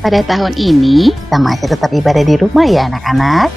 Pada tahun ini, kita masih tetap ibadah di rumah ya anak-anak.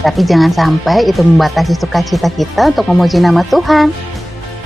Tapi jangan sampai itu membatasi sukacita kita untuk memuji nama Tuhan.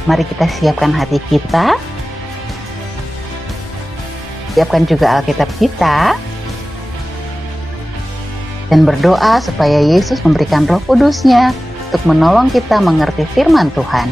Mari kita siapkan hati kita, siapkan juga Alkitab kita, dan berdoa supaya Yesus memberikan Roh Kudus-Nya untuk menolong kita mengerti firman Tuhan.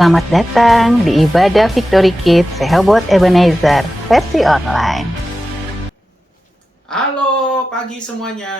Selamat datang di ibadah Victory Kids Rehoboth Ebenezer versi online. Halo pagi semuanya.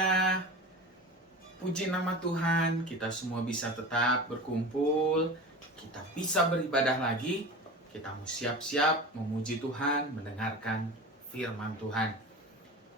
Puji nama Tuhan, kita semua bisa tetap berkumpul, kita bisa beribadah lagi, kita mau siap-siap memuji Tuhan, mendengarkan firman Tuhan.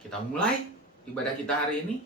Kita mulai ibadah kita hari ini.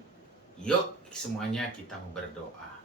Yuk semuanya kita mau berdoa.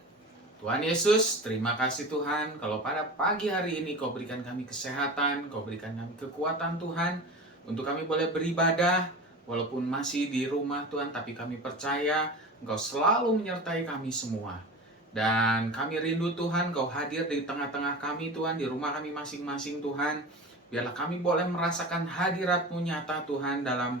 Tuhan Yesus, terima kasih Tuhan, kalau pada pagi hari ini Kau berikan kami kesehatan, Kau berikan kami kekuatan Tuhan, untuk kami boleh beribadah, walaupun masih di rumah Tuhan, tapi kami percaya Engkau selalu menyertai kami semua. Dan kami rindu Tuhan, Kau hadir di tengah-tengah kami Tuhan, di rumah kami masing-masing Tuhan. Biarlah kami boleh merasakan hadirat-Mu nyata Tuhan dalam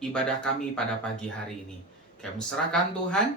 ibadah kami pada pagi hari ini. Kami serahkan Tuhan,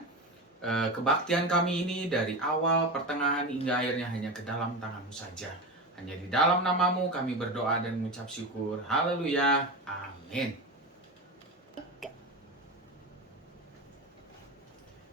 kebaktian kami ini dari awal, pertengahan, hingga akhirnya hanya ke dalam tangan-Mu saja. Hanya di dalam nama-Mu kami berdoa dan mengucap syukur. Haleluya. Amin.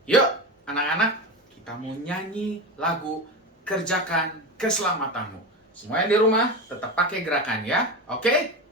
Yuk anak-anak, kita mau nyanyi lagu Kerjakan Keselamatanmu. Semua yang di rumah tetap pakai gerakan ya, oke?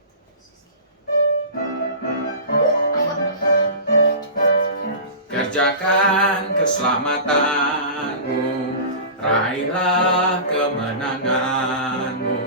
Kerjakan keselamatanmu, raihlah kemenanganmu,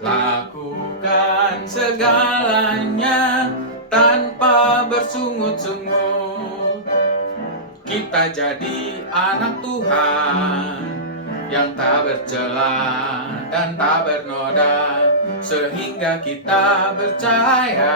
lakukan segalanya tanpa bersungut-sungut. Kita jadi anak Tuhan yang tak bercela dan tak bernoda, sehingga kita percaya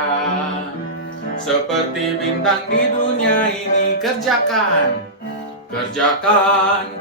seperti bintang di dunia ini. Kerjakan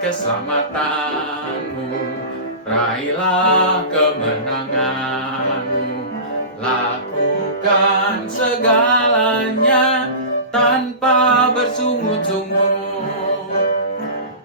keselamatanmu, raihlah kemenanganmu, lakukan segalanya tanpa bersungut-sungut.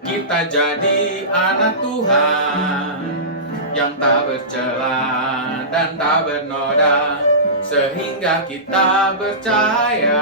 Kita jadi anak Tuhan yang tak bercela dan tak bernoda, sehingga kita percaya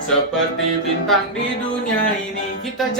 seperti bintang di dunia ini. Kita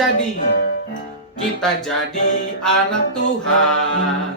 jadi anak Tuhan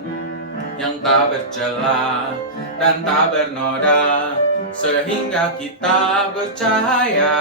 yang tak bercela dan tak bernoda, sehingga kita percaya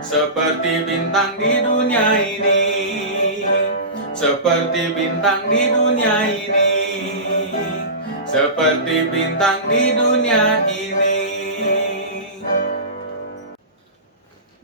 seperti bintang di dunia ini, seperti bintang di dunia ini, seperti bintang di dunia ini.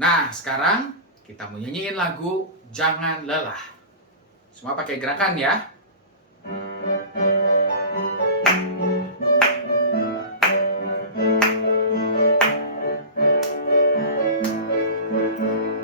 Nah, sekarang kita mau nyanyiin lagu Jangan Lelah. Semua pakai gerakan ya.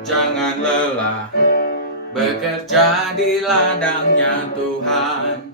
Jangan lelah bekerja di ladangnya Tuhan.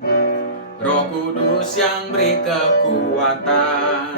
Roh Kudus yang beri kekuatan,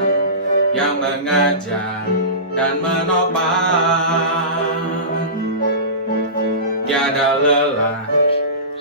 yang mengajar dan menopang. Tiada lelah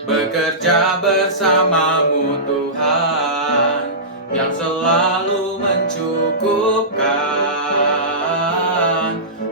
bekerja bersamamu Tuhan, yang selalu mencukupkan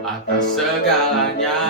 atas segalanya.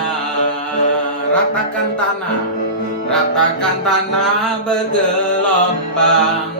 Ratakan tanah bergelombang,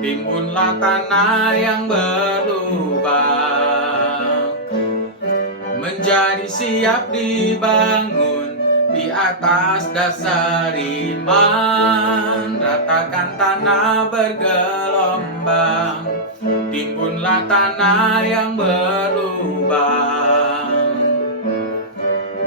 timbunlah tanah yang berlubang, menjadi siap dibangun di atas dasar iman. Ratakan tanah bergelombang, timbunlah tanah yang berlubang,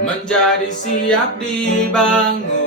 menjadi siap dibangun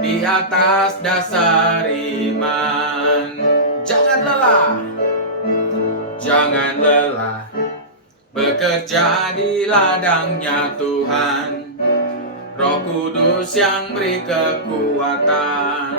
di atas dasar iman. Jangan lelah bekerja di ladangnya Tuhan. Roh Kudus yang beri kekuatan,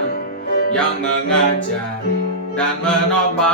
yang mengajar dan menopang.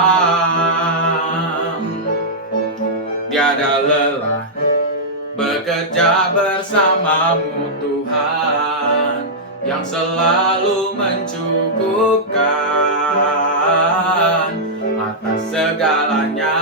Tiada lelah bekerja bersamamu Tuhan, yang selalu mencukupkan atas segalanya.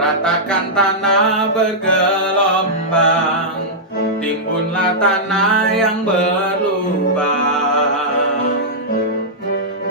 Ratakan tanah bergelombang, timbunlah tanah yang berlubang,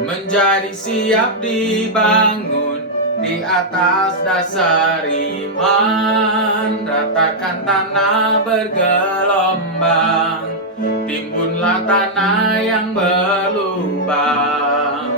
menjadi siap dibangun di atas dasar iman. Ratakan tanah bergelombang, timbunlah tanah yang berlubang,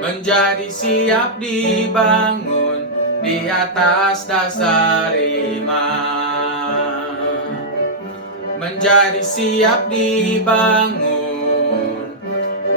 menjadi siap dibangun di atas dasar iman. Menjadi siap dibangun,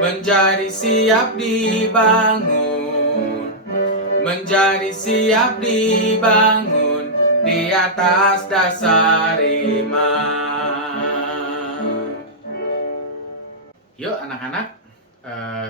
menjadi siap dibangun, menjadi siap dibangun di atas dasar iman. Yuk anak-anak,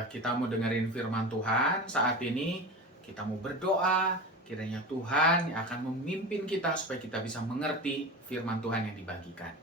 kita mau dengerin firman Tuhan. Saat ini kita mau berdoa, kiranya Tuhan yang akan memimpin kita supaya kita bisa mengerti firman Tuhan yang dibagikan.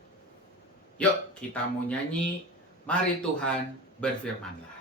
Yuk kita mau nyanyi, mari Tuhan berfirmanlah.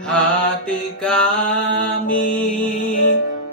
Hati kami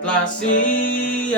telah siap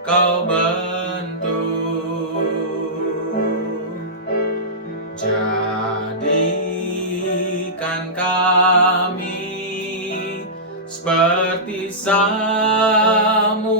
kau bentuk, jadikan kami seperti Samuel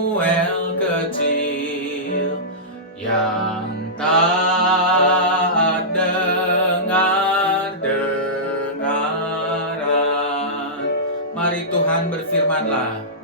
kecil yang taat dengar dengaran. Mari Tuhan berfirmanlah.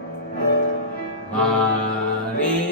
Mari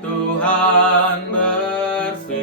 Tuhan berfirmanlah.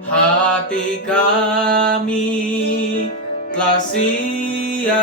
Hati kami telah siap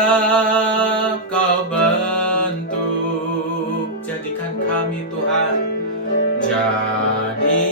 kau bentuk, jadikan kami Tuhan, jadikan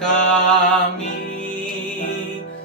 kami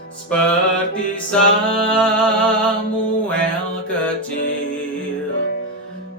seperti Samuel kecil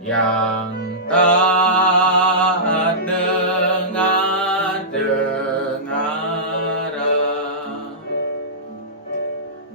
yang taat dengar dengaran.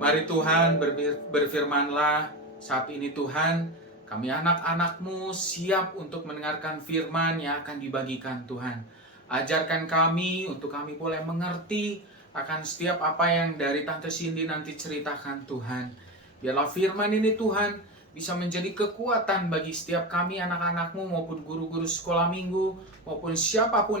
Mari Tuhan berfirmanlah saat ini Tuhan. Kami anak-anak-Mu siap untuk mendengarkan firman yang akan dibagikan Tuhan. Ajarkan kami untuk kami boleh mengerti akan setiap apa yang dari Tante Cindy nanti ceritakan Tuhan. Biarlah firman ini Tuhan bisa menjadi kekuatan bagi setiap kami anak-anak-Mu maupun guru-guru sekolah minggu maupun siapapun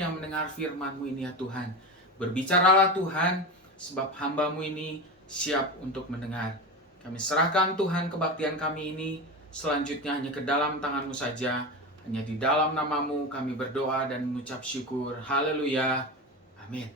yang mendengar firman-Mu ini ya Tuhan. Berbicaralah Tuhan sebab hamba-Mu ini siap untuk mendengar. Kami serahkan Tuhan kebaktian kami ini selanjutnya hanya ke dalam tangan-Mu saja. Hanya di dalam nama-Mu kami berdoa dan mengucap syukur. Haleluya. Amin.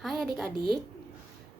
Hai adik-adik,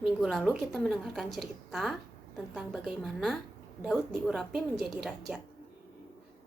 minggu lalu kita mendengarkan cerita tentang bagaimana Daud diurapi menjadi raja.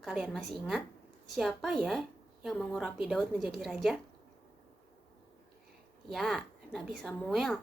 Kalian masih ingat siapa ya yang mengurapi Daud menjadi raja? Ya, Nabi Samuel.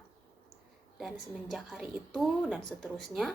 Dan semenjak hari itu dan seterusnya,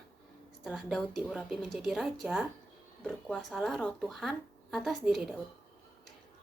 setelah Daud diurapi menjadi raja, berkuasalah roh Tuhan atas diri Daud.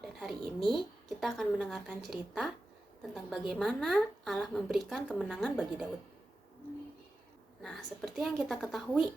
Dan hari ini kita akan mendengarkan cerita tentang bagaimana Allah memberikan kemenangan bagi Daud. Nah, seperti yang kita ketahui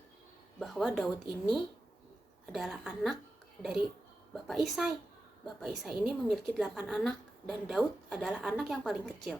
bahwa Daud ini adalah anak dari Bapak Isai. Bapak Isai ini memiliki 8 anak dan Daud adalah anak yang paling kecil.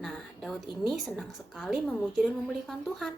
Nah, Daud ini senang sekali memuji dan memuliakan Tuhan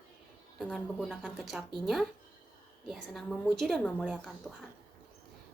dengan menggunakan kecapinya Dia senang memuji dan memuliakan Tuhan.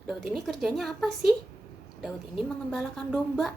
Daud ini kerjanya apa sih? Daud ini mengembalakan domba.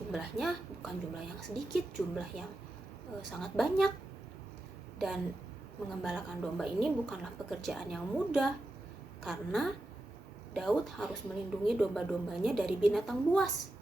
Jumlahnya bukan jumlah yang sedikit, jumlah yang sangat banyak. Dan mengembalakan domba ini bukanlah pekerjaan yang mudah, karena Daud harus melindungi domba-dombanya dari binatang buas,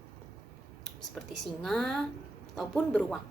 seperti singa ataupun beruang.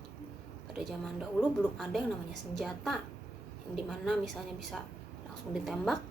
Pada zaman dahulu belum ada yang namanya senjata, yang dimana misalnya bisa langsung ditembak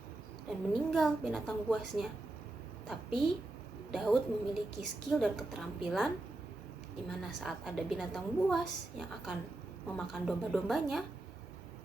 dan meninggal binatang buasnya. Tapi Daud memiliki skill dan keterampilan di mana saat ada binatang buas yang akan memakan domba-dombanya,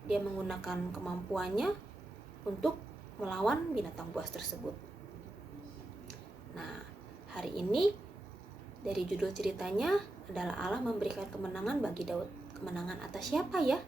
dia menggunakan kemampuannya untuk melawan binatang buas tersebut. Nah, hari ini dari judul ceritanya adalah Allah memberikan kemenangan bagi Daud. Kemenangan atas siapa ya?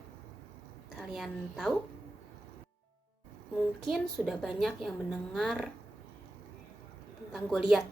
Kalian tahu? Mungkin sudah banyak yang mendengar tentang Goliat.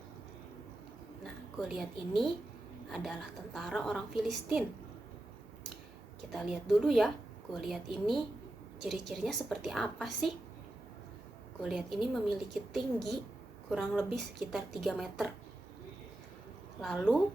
Nah, Goliat ini adalah tentara orang Filistin. Kita lihat dulu ya, Goliat ini ciri-cirinya seperti apa sih? Goliat ini memiliki tinggi kurang lebih sekitar 3 meter. Lalu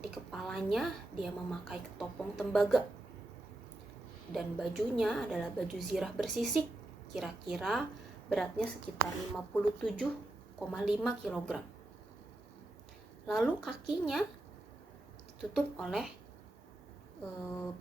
di kepalanya dia memakai ketopong tembaga. Dan bajunya adalah baju zirah bersisik, kira-kira beratnya sekitar 57,5 kg. Lalu kakinya ditutup oleh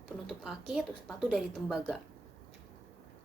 penutup kaki atau sepatu dari tembaga.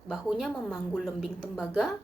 Bahunya memanggul lembing tembaga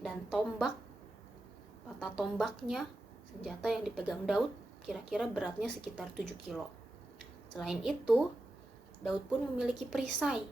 dan tombak, patah tombaknya, senjata yang dipegang Daud kira-kira beratnya sekitar 7 kilo. Selain itu, Daud pun memiliki perisai.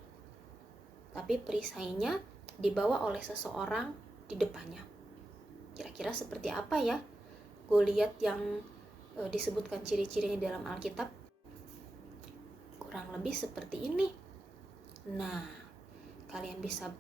Tapi perisainya dibawa oleh seseorang di depannya. Kira-kira seperti apa ya Goliat yang disebutkan ciri-cirinya dalam Alkitab? Kurang lebih seperti ini. Nah, kalian bisa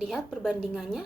lihat perbandingannya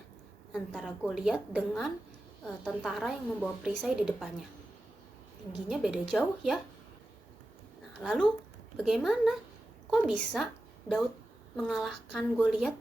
antara Goliat dengan tentara yang membawa perisai di depannya. Tingginya beda jauh ya. Nah, lalu bagaimana? Kok bisa Daud mengalahkan Goliat?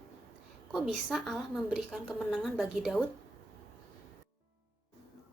Kok bisa Allah memberikan kemenangan bagi Daud?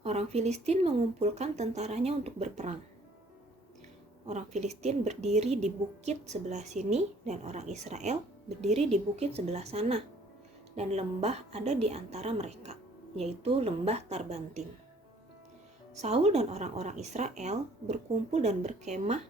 Orang Filistin mengumpulkan tentaranya untuk berperang. Orang Filistin berdiri di bukit sebelah sini dan orang Israel berdiri di bukit sebelah sana. Dan lembah ada di antara mereka, yaitu lembah Tarbantin. Saul dan orang-orang Israel berkumpul dan berkemah,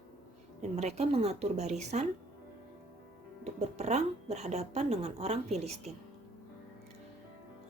dan mereka mengatur barisan untuk berperang berhadapan dengan orang Filistin.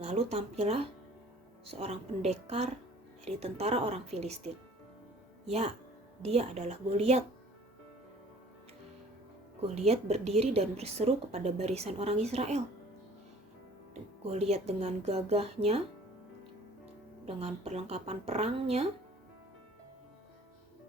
Lalu tampillah seorang pendekar dari tentara orang Filistin. Ya, dia adalah Goliat. Goliat berdiri dan berseru kepada barisan orang Israel. Goliat dengan gagahnya, dengan perlengkapan perangnya,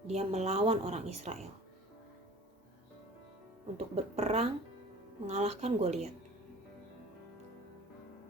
dia melawan orang Israel untuk berperang mengalahkan Goliat.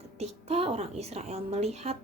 Ketika orang Israel melihat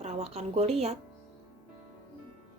perawakan Goliat,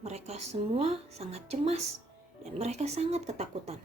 mereka semua sangat cemas dan mereka sangat ketakutan.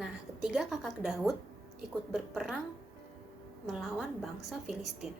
Nah, ketiga kakak Daud ikut berperang melawan bangsa Filistin.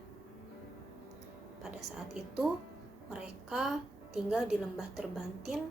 Pada saat itu, mereka tinggal di lembah Tarbantin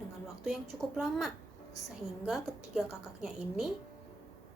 dengan waktu yang cukup lama, sehingga ketiga kakaknya ini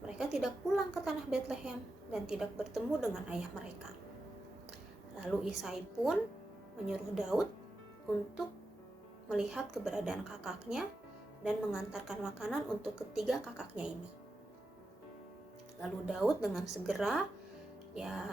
mereka tidak pulang ke tanah Bethlehem dan tidak bertemu dengan ayah mereka. Lalu Isai pun menyuruh Daud untuk melihat keberadaan kakaknya dan mengantarkan makanan untuk ketiga kakaknya ini. Lalu Daud dengan segera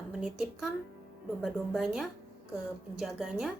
menitipkan domba-dombanya ke penjaganya,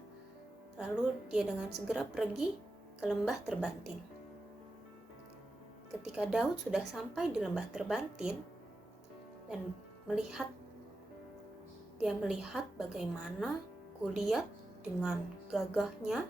lalu dia dengan segera pergi ke lembah Tarbantin. Ketika Daud sudah sampai di lembah Tarbantin dan dia melihat bagaimana Goliat dengan gagahnya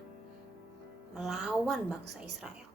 melawan bangsa Israel.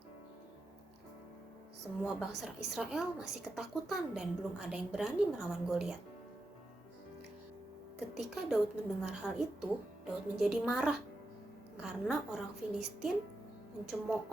Semua bangsa Israel masih ketakutan dan belum ada yang berani melawan Goliat. Ketika Daud mendengar hal itu, Daud menjadi marah karena orang Filistin mencemooh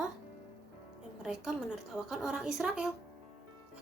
dan mereka menertawakan orang Israel.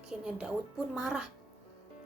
Akhirnya Daud pun marah.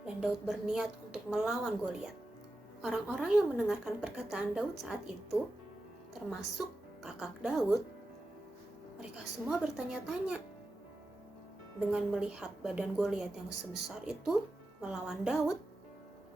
dan Daud berniat untuk melawan Goliat. Orang-orang yang mendengarkan perkataan Daud saat itu, termasuk kakak Daud, mereka semua bertanya-tanya. Dengan melihat badan Goliat yang sebesar itu melawan Daud,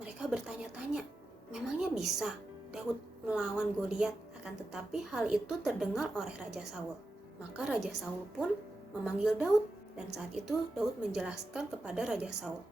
mereka bertanya-tanya, memangnya bisa Daud melawan Goliat? Akan tetapi hal itu terdengar oleh Raja Saul. Maka Raja Saul pun memanggil Daud, dan saat itu Daud menjelaskan kepada Raja Saul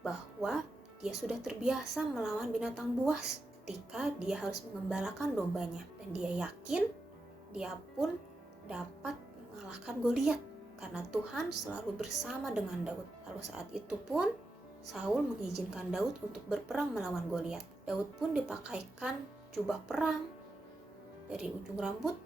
bahwa dia sudah terbiasa melawan binatang buas ketika dia harus mengembalakan dombanya, dan dia yakin dia pun dapat mengalahkan Goliat karena Tuhan selalu bersama dengan Daud. Lalu saat itu pun Saul mengizinkan Daud untuk berperang melawan Goliat. Daud pun dipakaikan jubah perang, dari ujung rambut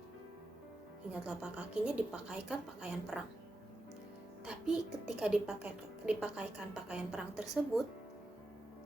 hingga telapak kakinya dipakaikan pakaian perang. Tapi ketika dipakaikan pakaian perang tersebut,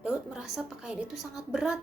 Daud merasa pakaian itu sangat berat.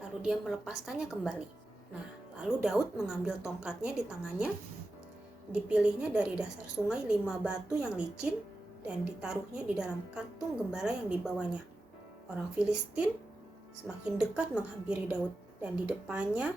Lalu dia melepaskannya kembali. Nah, lalu Daud mengambil tongkatnya di tangannya, dipilihnya dari dasar sungai 5 batu yang licin, dan ditaruhnya di dalam kantung gembala yang dibawanya. Orang Filistin semakin dekat menghampiri Daud, dan di depannya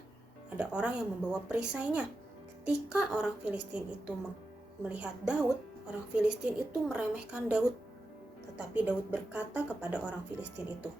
ada orang yang membawa perisainya. Ketika orang Filistin itu melihat Daud, orang Filistin itu meremehkan Daud. Tetapi Daud berkata kepada orang Filistin itu,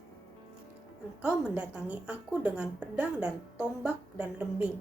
"Engkau mendatangi aku dengan pedang dan tombak dan lembing,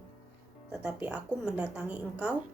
tetapi aku mendatangi engkau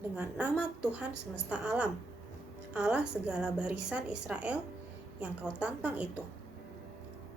dengan nama Tuhan semesta alam, Allah segala barisan Israel yang kau tantang itu.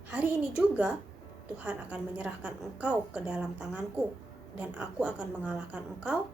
Hari ini juga Tuhan akan menyerahkan engkau ke dalam tanganku, dan aku akan mengalahkan engkau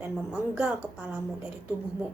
dan memenggal kepalamu dari tubuhmu.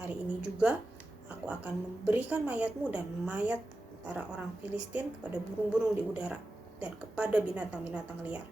Hari ini juga aku akan memberikan mayatmu dan mayat antara orang Filistin kepada burung-burung di udara dan kepada binatang-binatang liar,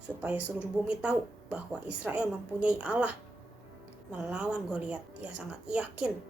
supaya seluruh bumi tahu bahwa Israel mempunyai Allah." Melawan Goliat, dia sangat yakin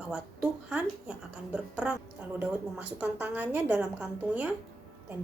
bahwa Tuhan yang akan berperang. Lalu Daud memasukkan tangannya dalam kantungnya, dan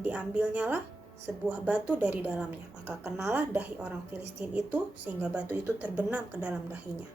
diambilnya lah sebuah batu dari dalamnya. Maka kenalah dahi orang Filistin itu, sehingga batu itu terbenam ke dalam dahinya.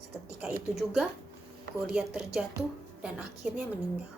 Seketika itu juga Goliat terjatuh dan akhirnya meninggal.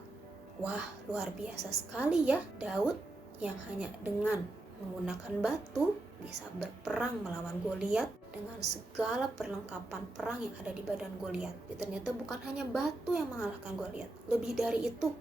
Wah, luar biasa sekali ya, Daud yang hanya dengan menggunakan batu bisa berperang melawan Goliat dengan segala perlengkapan perang yang ada di badan Goliat. Ternyata bukan hanya batu yang mengalahkan Goliat, lebih dari itu,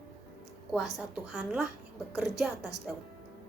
kuasa Tuhanlah yang bekerja atas Daud,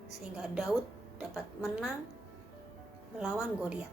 sehingga Daud dapat menang melawan Goliat.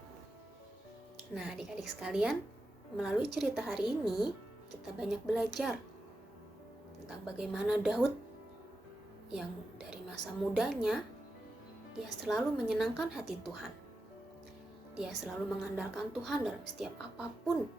Nah, adik-adik sekalian, melalui cerita hari ini kita banyak belajar tentang bagaimana Daud yang dari masa mudanya dia selalu menyenangkan hati Tuhan. Dia selalu mengandalkan Tuhan dalam setiap apapun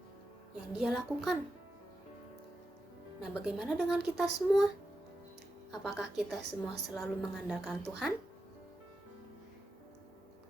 yang dia lakukan. Nah, bagaimana dengan kita semua? Apakah kita semua selalu mengandalkan Tuhan?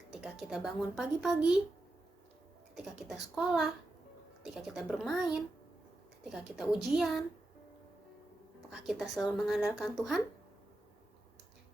Ketika kita bangun pagi-pagi, ketika kita sekolah, ketika kita bermain, ketika kita ujian, apakah kita selalu mengandalkan Tuhan?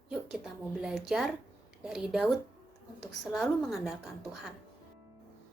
Yuk kita mau belajar dari Daud untuk selalu mengandalkan Tuhan.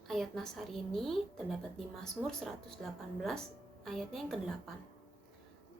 Ayat nas hari ini terdapat di Mazmur 118 ayatnya yang ke-8.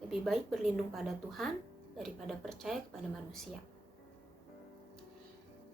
Lebih baik berlindung pada Tuhan daripada percaya kepada manusia.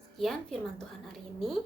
Sekian firman Tuhan hari ini.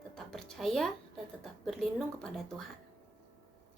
Tetap percaya dan tetap berlindung kepada Tuhan.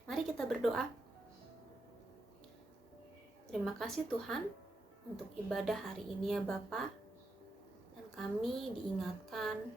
Mari kita berdoa. Terima kasih Tuhan untuk ibadah hari ini ya Bapa. Dan kami diingatkan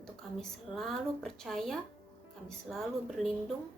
untuk kami selalu percaya, kami selalu berlindung,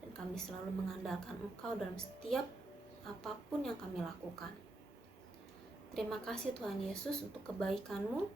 dan kami selalu mengandalkan Engkau dalam setiap apapun yang kami lakukan. Terima kasih Tuhan Yesus untuk kebaikan-Mu,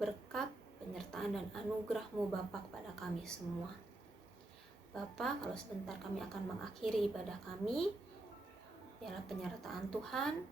berkat, penyertaan dan anugerah-Mu Bapa kepada kami semua. Bapa, kalau sebentar kami akan mengakhiri ibadah kami, biarlah penyertaan Tuhan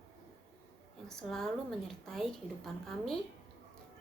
yang selalu menyertai kehidupan kami,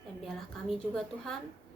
dan biarlah kami juga Tuhan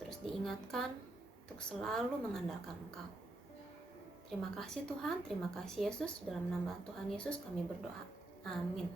terus diingatkan untuk selalu mengandalkan Engkau. Terima kasih Tuhan, terima kasih Yesus, dalam nama Tuhan Yesus kami berdoa. Amin.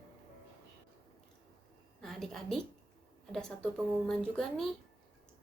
Nah adik-adik, ada satu pengumuman juga nih.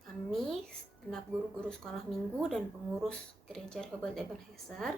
Kami, genap guru-guru sekolah minggu dan pengurus gereja Rehoboth Ebenezer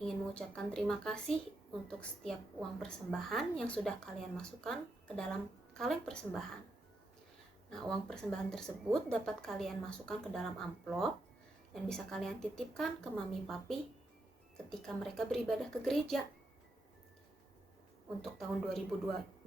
ingin mengucapkan terima kasih untuk setiap uang persembahan yang sudah kalian masukkan ke dalam kaleng persembahan. Nah, uang persembahan tersebut dapat kalian masukkan ke dalam amplop dan bisa kalian titipkan ke mami papi ketika mereka beribadah ke gereja. Untuk tahun 2022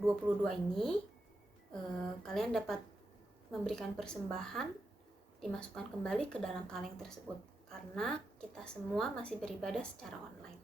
ini, kalian dapat memberikan persembahan dimasukkan kembali ke dalam kaleng tersebut karena kita semua masih beribadah secara online.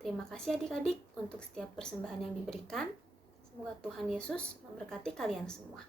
Terima kasih adik-adik untuk setiap persembahan yang diberikan. Semoga Tuhan Yesus memberkati kalian semua.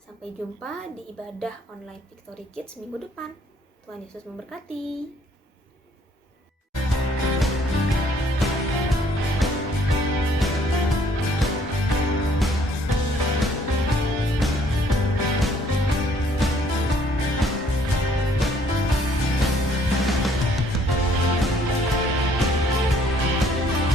Sampai jumpa di ibadah online Victory Kids minggu depan. Tuhan Yesus memberkati.